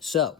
So,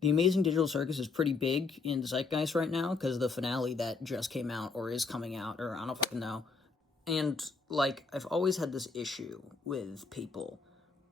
The Amazing Digital Circus is pretty big in the zeitgeist right now because of the finale that just came out or is coming out, or I don't fucking know. And, like, I've always had this issue with people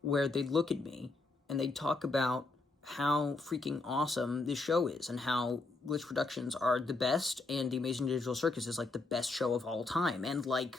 where they'd look at me and they'd talk about how freaking awesome this show is and how Glitch Productions are the best and The Amazing Digital Circus is, like, the best show of all time. And, like,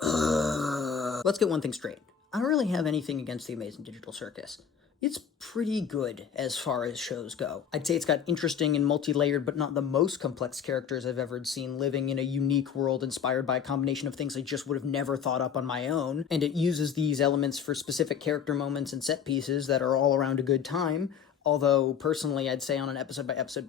let's get one thing straight. I don't really have anything against The Amazing Digital Circus. It's pretty good as far as shows go. I'd say it's got interesting and multi-layered but not the most complex characters I've ever seen living in a unique world inspired by a combination of things I just would have never thought up on my own, and it uses these elements for specific character moments and set pieces that are all around a good time. Although, personally, I'd say on an episode-by-episode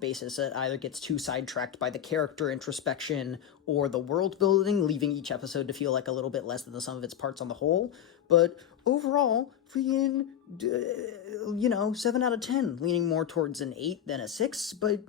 basis, it either gets too sidetracked by the character introspection or the world-building, leaving each episode to feel like a little bit less than the sum of its parts on the whole. But overall, freaking, 7 out of 10, leaning more towards an 8 than a 6, but,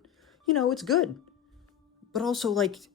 it's good. But also, let's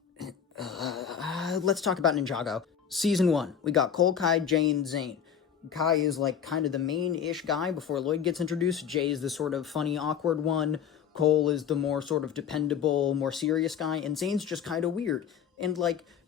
talk about Ninjago. Season 1, we got Cole, Kai, Jay, and Zane. Kai is, kind of the main-ish guy before Lloyd gets introduced. Jay is the sort of funny, awkward one. Cole is the more sort of dependable, more serious guy. And Zane's just kind of weird. And,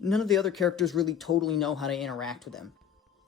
none of the other characters really totally know how to interact with him.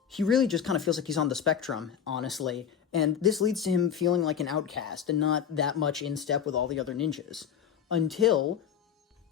He really just kind of feels like he's on the spectrum, honestly. And this leads to him feeling like an outcast and not that much in step with all the other ninjas. Until,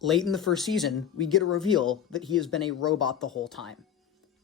late in the first season, we get a reveal that he has been a robot the whole time.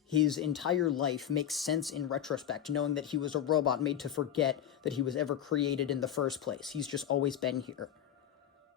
His entire life makes sense in retrospect, knowing that he was a robot made to forget that he was ever created in the first place. He's just always been here.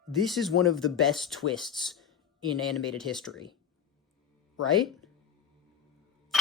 This is one of the best twists in animated history. Right?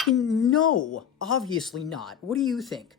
No, obviously not. What do you think?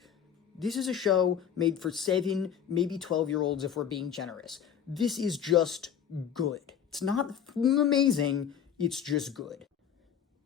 This is a show made for 7, maybe 12-year-olds if we're being generous. This is just good. It's not amazing, it's just good.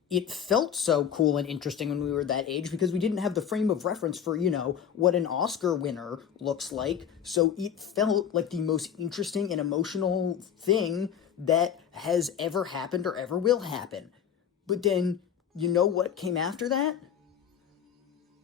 It felt so cool and interesting when we were that age because we didn't have the frame of reference for, what an Oscar winner looks like. So it felt like the most interesting and emotional thing that has ever happened or ever will happen. But then, you know what came after that?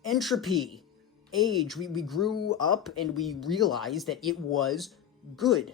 Entropy. Age. We grew up and we realized that it was good.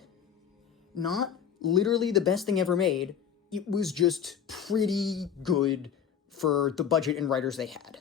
Not literally the best thing ever made. It was just pretty good for the budget and writers they had.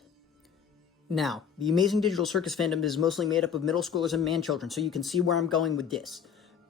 Now, the Amazing Digital Circus fandom is mostly made up of middle schoolers and man-children, so you can see where I'm going with this.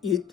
It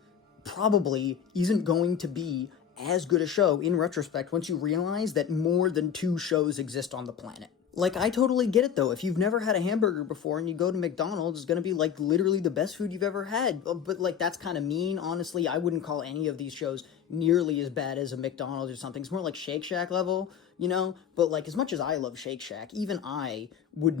probably isn't going to be as good a show in retrospect once you realize that more than 2 shows exist on the planet. I totally get it, though. If you've never had a hamburger before and you go to McDonald's, it's gonna be, literally the best food you've ever had. But, that's kind of mean, honestly. I wouldn't call any of these shows nearly as bad as a McDonald's or something. It's more like Shake Shack level, But, as much as I love Shake Shack, even I would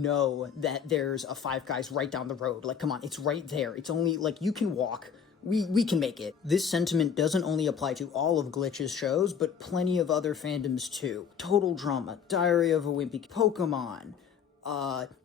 know that there's a Five Guys right down the road. Come on, it's right there. It's only, you can walk. We can make it. This sentiment doesn't only apply to all of Glitch's shows, but plenty of other fandoms too. Total Drama, Diary of a Wimpy, Pokemon,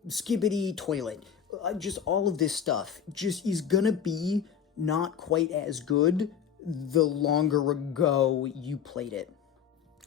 Skibbity Toilet, just all of this stuff just is gonna be not quite as good the longer ago you played it,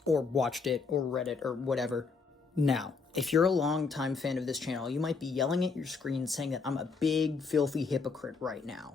or watched it, or read it, or whatever. Now, if you're a longtime fan of this channel, you might be yelling at your screen saying that I'm a big, filthy hypocrite right now.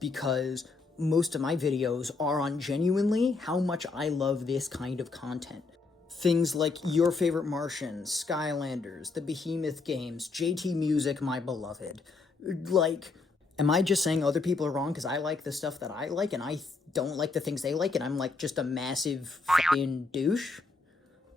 Because most of my videos are on genuinely how much I love this kind of content. Things like Your Favorite Martians, Skylanders, the Behemoth games, JT Music, my beloved. Am I just saying other people are wrong because I like the stuff that I like and I don't like the things they like and I'm just a massive fucking douche?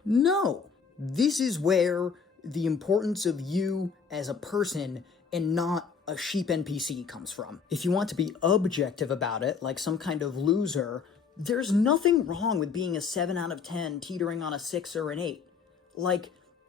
No. This is where the importance of you as a person and not a sheep NPC comes from. If you want to be objective about it, like some kind of loser, there's nothing wrong with being a 7 out of 10 teetering on a 6 or an 8.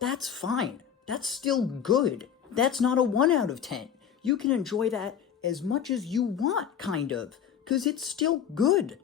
That's fine. That's still good. That's not a 1 out of 10. You can enjoy that as much as you want, kind of, because it's still good.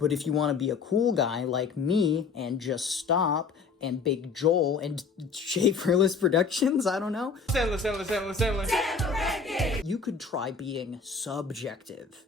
But if you want to be a cool guy like me and just stop and Big Joel and Shaperless Productions, I don't know. You could try being subjective.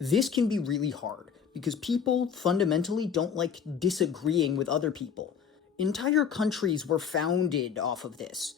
This can be really hard because people fundamentally don't like disagreeing with other people. Entire countries were founded off of this.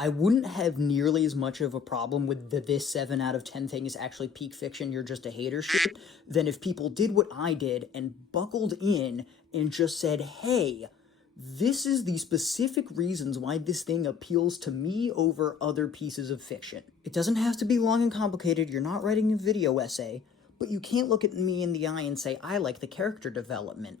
I wouldn't have nearly as much of a problem with this 7 out of 10 thing is actually peak fiction, you're just a hater shit, than if people did what I did and buckled in and just said, hey, this is the specific reasons why this thing appeals to me over other pieces of fiction. It doesn't have to be long and complicated, you're not writing a video essay, but you can't look at me in the eye and say, I like the character development,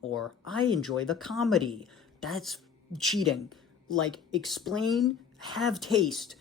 or I enjoy the comedy. That's cheating. Like, explain, have taste.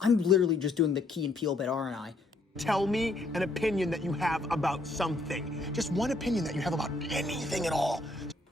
I'm literally just doing the Key and Peele bit, aren't I? Tell me an opinion that you have about something. Just one opinion that you have about anything at all.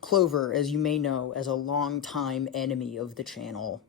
Clover, as you may know, as a longtime enemy of the channel,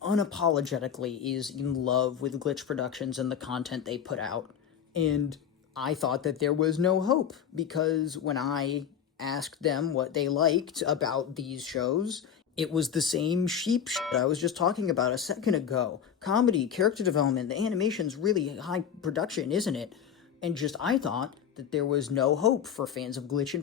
unapologetically is in love with Glitch Productions and the content they put out. And I thought that there was no hope, because when I asked them what they liked about these shows, it was the same sheep shit I was just talking about a second ago. Comedy, character development, the animation's really high production, isn't it? And just I thought that there was no hope for fans of Glitch in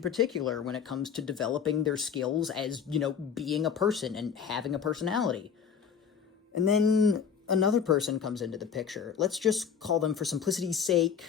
particular when it comes to developing their skills as, you know, being a person and having a personality. And then another person comes into the picture. Let's just call them, for simplicity's sake,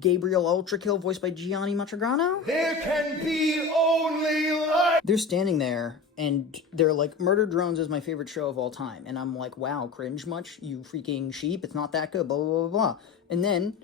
Gabriel ULTRAKILL, voiced by Gianni Matragano? There can be only light! They're standing there, and they're like, Murder Drones is my favorite show of all time. And I'm like, wow, cringe much? You freaking sheep, it's not that good, blah, blah, blah, blah. And then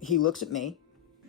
he looks at me.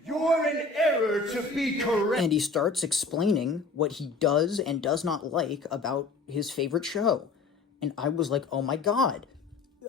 You're in error to be correct. And he starts explaining what he does and does not like about his favorite show. And I was like, oh my god,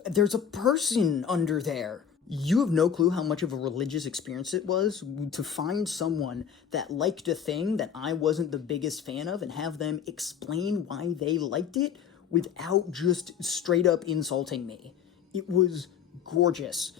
there's a person under there. You have no clue how much of a religious experience it was to find someone that liked a thing that I wasn't the biggest fan of and have them explain why they liked it without just straight up insulting me. It was gorgeous.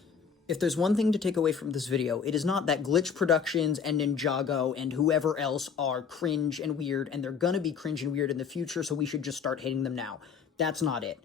If there's one thing to take away from this video, it is not that Glitch Productions and Ninjago and whoever else are cringe and weird, and they're gonna be cringe and weird in the future, so we should just start hating them now. That's not it.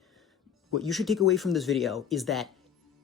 What you should take away from this video is that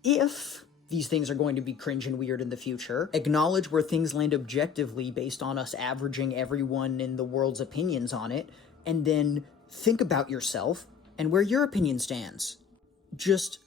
if these things are going to be cringe and weird in the future, acknowledge where things land objectively based on us averaging everyone in the world's opinions on it, and then think about yourself and where your opinion stands. Just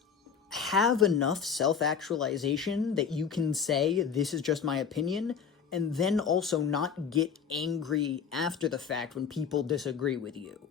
have enough self-actualization that you can say, this is just my opinion, and then also not get angry after the fact when people disagree with you.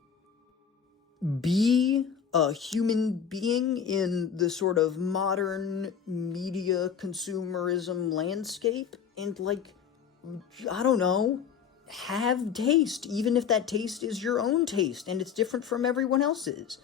Be a human being in the sort of modern media consumerism landscape, and, like, I don't know, have taste, even if that taste is your own taste and it's different from everyone else's.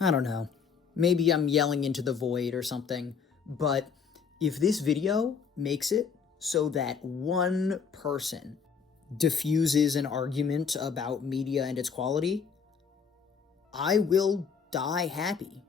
I don't know. Maybe I'm yelling into the void or something, but if this video makes it so that one person diffuses an argument about media and its quality, I will die happy.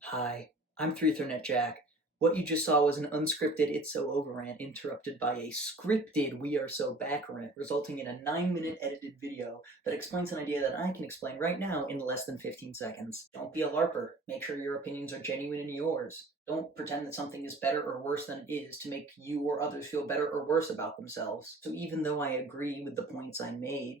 Hi, I'm 3thernet Jak. What you just saw was an unscripted It's So Over rant interrupted by a scripted We Are So Back rant, resulting in a 9-minute edited video that explains an idea that I can explain right now in less than 15 seconds. Don't be a larper. Make sure your opinions are genuine and yours. Don't pretend that something is better or worse than it is to make you or others feel better or worse about themselves. So even though I agree with the points I made,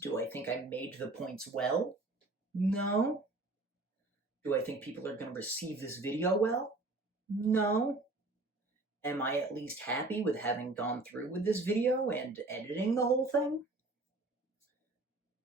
do I think I made the points well? No. Do I think people are going to receive this video well? No. Am I at least happy with having gone through with this video and editing the whole thing?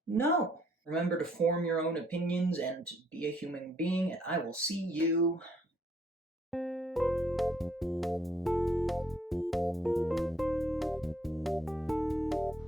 No. Remember to form your own opinions and be a human being, and I will see you.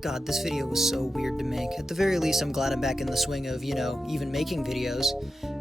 God, this video was so weird to make. At the very least, I'm glad I'm back in the swing of, you know, even making videos.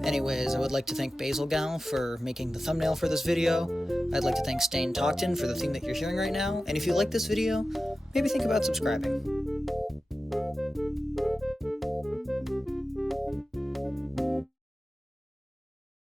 Anyways, I would like to thank Basil Gal for making the thumbnail for this video. I'd like to thank Stain Talkton for the theme that you're hearing right now. And if you like this video, maybe think about subscribing.